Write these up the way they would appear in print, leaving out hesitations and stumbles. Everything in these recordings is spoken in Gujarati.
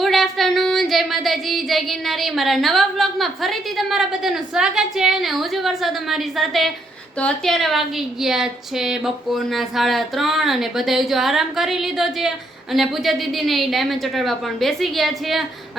ગુડ આફ્ટરનૂન, જય માતાજી, જય ગિરનારી. મારા નવા વ્લોગમાં ફરીથી તમારા બધાનું સ્વાગત છે અને હું છું વર્ષા તમારી સાથે. તો અત્યારે વાગી ગયા છે બપોરના 3:30 અને બધાએ જો આરામ કરી લીધો છે અને પૂજા દીદીને એ ડાયમંડ ચોટાડવા પણ બેસી ગયા છે.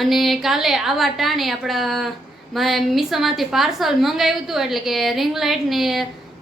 અને કાલે આવા ટાણે આપણા મીશોમાંથી પાર્સલ મંગાવ્યું હતું, એટલે કે રિંગ લાઇટ ને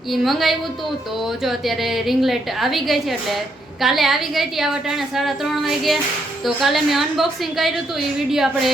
એ મંગાવ્યું હતું. તો જો અત્યારે રિંગ લાઇટ આવી ગઈ છે, એટલે કાલે આવી ગઈ હતી આવા ટાણે 3:30 વાગે. તો કાલે મેં અનબોક્સિંગ કર્યું હતું, એ વિડીયો આપણે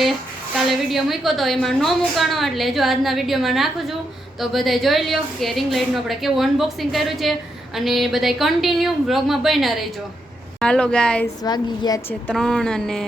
કાલે વિડીયો મૂક્યો તો એમાં ન મૂકાણો, એટલે જો આજના વિડીયોમાં નાખું છું. તો બધાય જોઈ લ્યો કે રિંગ લાઇટનું આપણે કેવું અનબોક્સિંગ કર્યું છે અને બધાય કન્ટિન્યુ બ્લોગમાં બન્યા રહેજો. હાલો ગાઈસ, વાગી ગયા છે 3 અને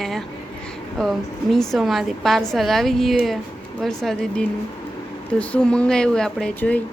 મીશોમાંથી પાર્સલ આવી ગયું વર્ષા દીદીનું. તો શું મંગાવ્યું આપણે જોઈ.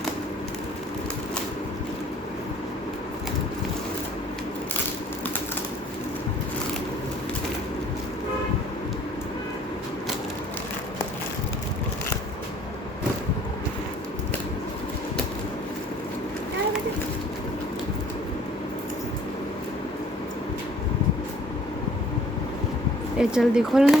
એ જલ્દી ખોલ ને.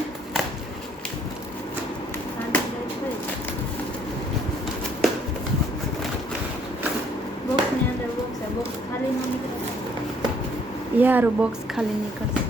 બોક્સની અંદર બોક્સ છે, બોક્સ ખાલી ન નીકળે યાર બોક્સ ખાલી નીકળશે.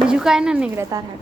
બીજું કાંઈ ના નીકળે તારા.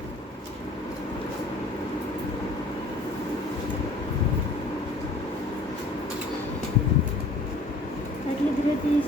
એટલી જ રહેતી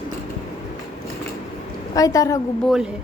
કઈ તારા ગુ બોલ હે.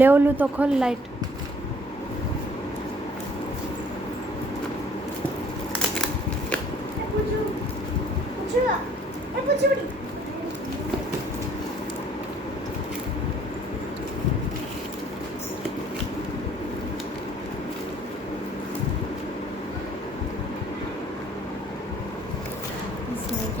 લેવલું તો ખોલ લાઈટ.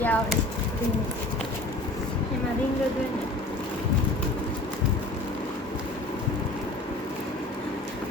क्या એમાં રિંગ જ હોય ને.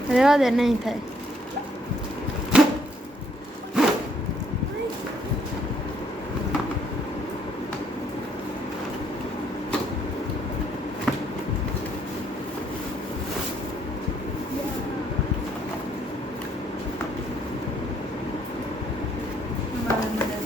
રહેવા દે, નહીં થાય.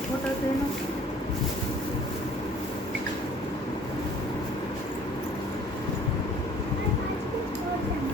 ફોટો તો એનો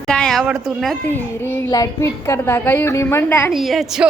કાંઈ આવડતું નથી. રિંગ લાઈટ ફિટ કરતા કયું ની મંડાણીએ છો.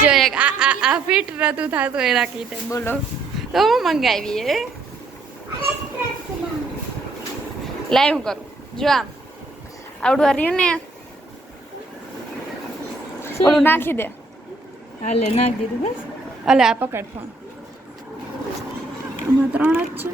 જો એક આ ફિટ નતું થતું એના કીધે બોલો તો હું મંગાવીએ. લાઈવ કરું જો આમ આવડું આ રહ્યું ને, ઓલું નાખી દે. હાલે નાખ દીધું બસ. અલે આ પકડ ફોન. આમાં 3 જ છે.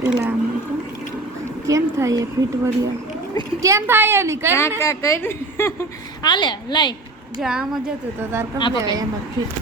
પેલા આમાં કેમ થાય એ ફિટ વરિયા કેમ થાય એલી કઈ કાકા કઈ હાલે લાઈ જો આમાં જતું તો તાર આ કમ પકડ. એમાં ફિટ.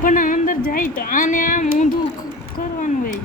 પણ આ અંદર જાય તો આને આમ ઊંધું કરવાનું હોય.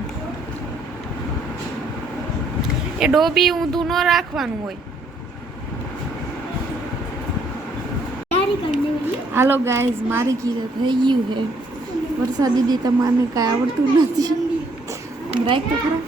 એ ડોબી ઊંધું ન રાખવાનું હોય. હાલો ગાઈઝ, મારી કીધે થઈ ગયું છે. વર્ષા દીદી તમારે કાંઈ આવડતું નથી. રાખ તો ખરા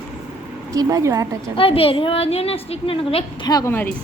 કી બાજુ આટા ચડ. ઓય બે રેવા દો ને, સ્ટિક ને એક ફાકો મારીશ.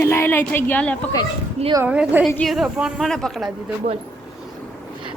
એ લાઈ થઈ ગયો. હાલે પકડ. લ્યો હવે થઈ ગયું તો ફોન મને પકડા દીધો. બોલ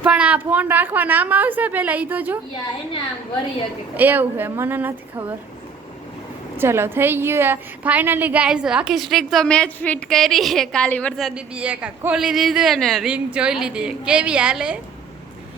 પણ આ ફોન રાખવા નામ આવશે પેલા ઈ તો જો. એને આમ વરી એવું છે, મને નથી ખબર. ચલો થઈ ગયું ફાઇનલી ગાઈઝ. આખી સ્ટ્રીક તો મેચ ફિટ કરી. કાલી વરસાદ દીદી એક ખોલી દીધું અને રિંગ જોઈ લીધી. કેવી હાલે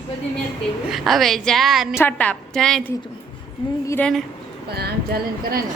બધી મેચ કરી. હવે જા ને છટાપ જ્યાંથી તું મૂંગી રહે ને. પણ આમ ચેલેન્જ કરે ને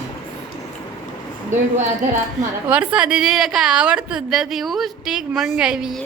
દોડવા આધાર હાથમાં રાખ. વરસાદ દીદી કાંઈ આવડતું જ નથી. હું સ્ટીક મંગાવી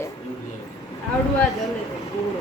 આવડવા જ હલે છે ગોળો.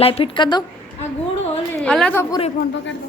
લાઈ ફિટ કર દો. આ ગોળો હલે. અલા તો પૂરી ફોન પકડ દો.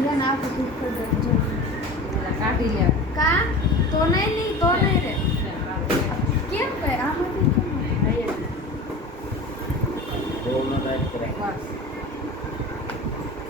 ઈરા ના ફિટ કરી દે જો એટલે કાઢી લે કા તો નહીં રે કેમ કે આમાંથી કેમ કોનો લાઈક કરે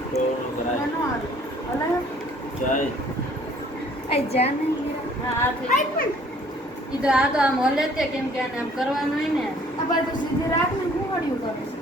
કોનો કરાય નો આવે અલા જાય એ જાને ઈરા હા આ થઈ પણ ઈ તો આ તો આમ હલે તે કેમ કે આને આમ કરવાનું હોય ને આ બાજુ તો સીધી રાખ ને હું હળ્યું કરે છે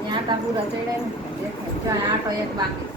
ત્યાં તા પૂરા ચડાય ને દેખાય જો આટો એક બાકી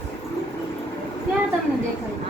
ક્યાં તમને દેખાય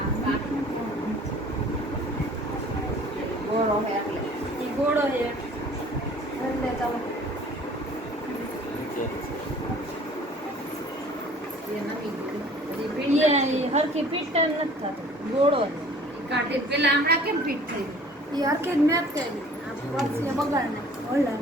ગોળો હે એટલે ઈ ગોળો હે એટલે તો એ નવી ગોળી પીડિયા ઈ હરખી ફિટ નથી થતો ગોળો હે ઈ કાઢી પેલા હમણાં કેમ ફિટ થઈ ઈ હરકે જ મેચ કરી આ વર્ષે બગાડ ને ઓલા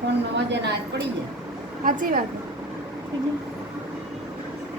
ફોન નો વજન આજ પડી જાય સાચી વાત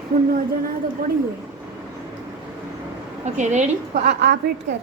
ફોનનો વજન આવે તો પડી જાય ઓકે રેડી આ ફિટ કર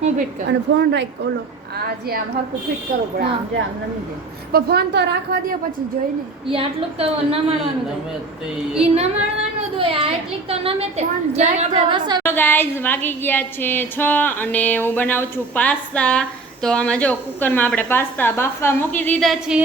હું ફિટ કરું અને ફોન રાખ ઓલો આ જે આમ હરખું ફિટ કરવું પડે આમ જે આમ નમી જાય પણ ફોન તો રાખવા દે પછી જોઈને ઈ આટલું તો નમાડવાનું છે તમે તે ઈ નમાડવાનું જ હોય આ એટલી તો નમે તે કોણ જ્યારે જાય આપણે તો રસોઈ ગાઈઝ વાગી ગયા છે 6 અને હું બનાવું છું પાસ્તા તો આમાં જો કુકરમાં આપણે પાસ્તા બાફવા મૂકી દીધા છે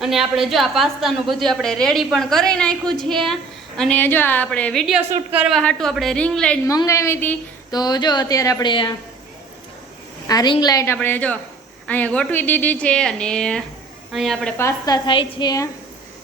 અને આપણે જો આ પાસ્તાનું બધું આપણે રેડી પણ કરી નાખ્યું છે અને જો આ આપણે વિડીયો શૂટ કરવા હાટું આપણે રિંગ લાઇટ મંગાવી હતી તો જો અત્યારે આપણે આ રિંગ લાઇટ આપણે જો અહીંયા ગોઠવી દીધી છે અને અહીંયા આપણે પાસ્તા થાય છે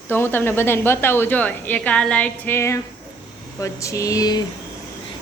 તો હું તમને બધાને બતાવું જો એક આ લાઇટ છે પછી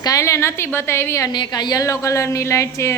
કાલે નથી બતાવી અને એક આ યલો કલરની લાઇટ છે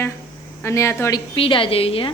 અને આ થોડીક પીળા જેવી છે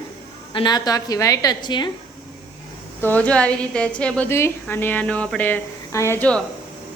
અને આ તો આખી વ્હાઈટ જ છે તો જો આવી રીતે છે બધું અને આનો આપણે અહીંયા જો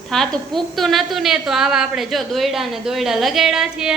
થાતું પૂગતું નહોતું ને તો આવા આપણે જો દોયડા ને દોયડા લગાડ્યા છે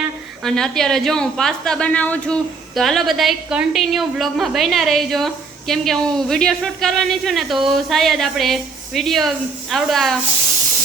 અને અત્યારે જો હું પાસ્તા બનાવું છું તો હાલો બધા એક કન્ટિન્યુ બ્લોગમાં બન્યા રહેજો કેમ કે હું વિડીયો શૂટ કરવાની છું ને તો શાયદ આપણે વિડીયો આવડા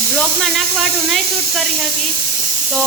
બ્લોગમાં નાખવા હાટું નહીં શૂટ કરી શકી તો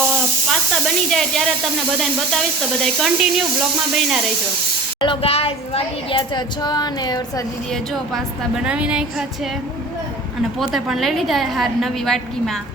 પાસ્તા બની જાય ત્યારે તમને બધાને બતાવીશ તો બધા કન્ટિન્યુ બ્લોગમાં બન્યા રહેજો હેલો ગાઈઝ વાગી ગયા છે 6 અને વરસાદ દીદીએ જો પાસ્તા બનાવી નાખ્યા છે અને પોતે પણ લઈ લીધા હાર નવી વાટકીમાં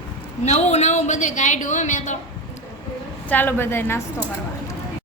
નવું નવું બધું ગાઈડ હોય મેં તો ચાલો બધાય નાસ્તો કરવા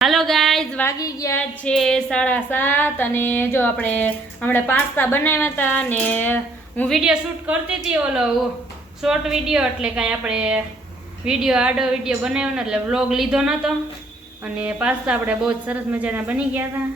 હાલો ગાઈઝ વાગી ગયા છે 7:30 અને જો આપણે હમણાં પાસ્તા બનાવ્યા હતા અને હું વિડીયો શૂટ કરતી હતી ઓલો શોર્ટ વિડીયો એટલે કાંઈ આપણે વિડીયો આડો વિડીયો બનાવ્યો ને એટલે વ્લોગ લીધો નહોતો અને પાસ્તા આપણે બહુ જ સરસ મજાના બની ગયા હતા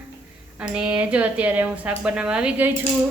અને જો અત્યારે હું શાક બનાવવા આવી ગઈ છું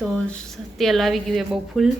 તો તેલ આવી ગયું એ બહુ ફૂલ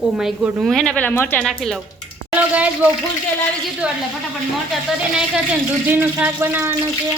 ઓ માય ગોડ હું એને પહેલાં મરચાં નાખી લઉં ચાલો ગાઈઝ બહુ ફૂલ તેલ આવી ગયું હતું એટલે ફટાફટ મરચાં તરી નાખ્યા છે ને દૂધીનું શાક બનાવવાનું છે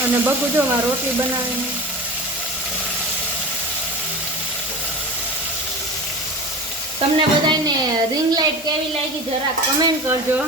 અને બગુ જો માં રોટલી બનાવીને તમને બધાને રિંગ લાઇટ કેવી લાગી જરા કમેન્ટ કરજો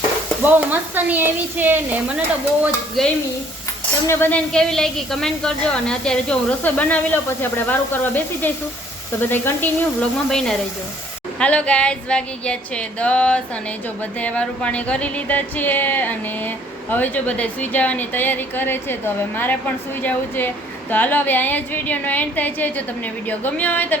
બહુ મસ્તની એવી છે ને મને તો બહુ જ ગમી તમને બધાને કેવી લાગી કમેન્ટ કરજો અને અત્યારે જો હું રસોઈ બનાવી લઉં પછી આપણે વારું કરવા બેસી જઈશું તો બધા કન્ટિન્યુ વ્લોગમાં બન્યા રહેજો હાલો ગાઈઝ વાગી ગયા છે 10 અને જો બધાએ વારું પાણી કરી લીધા છે અને હવે જો બધા સૂઈ જવાની તૈયારી કરે છે તો હવે મારે પણ સૂઈ જવું છે તો હાલો હવે અહીંયા જ વિડીયોનો એન્ડ થાય છે જો તમને વિડીયો ગમ્યો હોય તો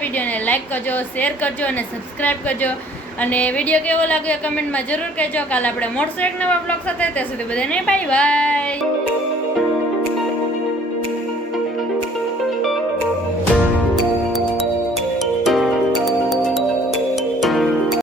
વિડીયોને લાઇક કરજો શેર કરજો અને સબસ્ક્રાઈબ કરજો અને વિડીયો કેવો લાગ્યો કમેન્ટમાં જરૂર કહેજો કાલે આપણે મળશું એક નવા બ્લોગ સાથે ત્યાં સુધી બધાને બાય બાય